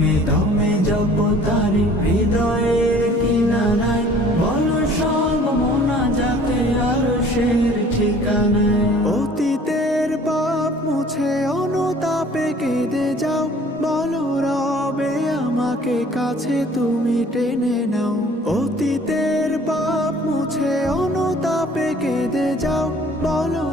দমে দমে জপ তারি হৃদয়ের কিনারায়, বলো সব মোনাজাতে আরশের ঠিকানায়। অতীতের পাপ মুছে অনুতাপে কেঁদে যাও, বলো রবে আমাকে কাছে তুমি টেনে নাও। অতীতের পাপ মুছে অনুতাপে কেঁদে যাও, বলো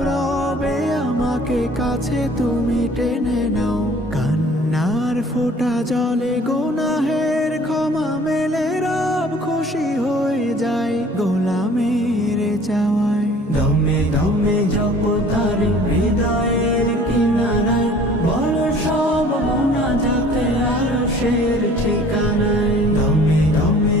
রবে আমাকে কাছে তুমি টেনে নাও। কান্নার ফোঁটা জলে গুনাহের ক্ষমা মেলে, রব খুশি হয়ে যায় গোলামের চাওয়ায়। দমে দমে জপ তারি হৃদয়ের কিনারায়, বলো সব মোনাজাতে আরশের ঠিকানায়। দমে দমে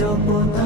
জপ তারি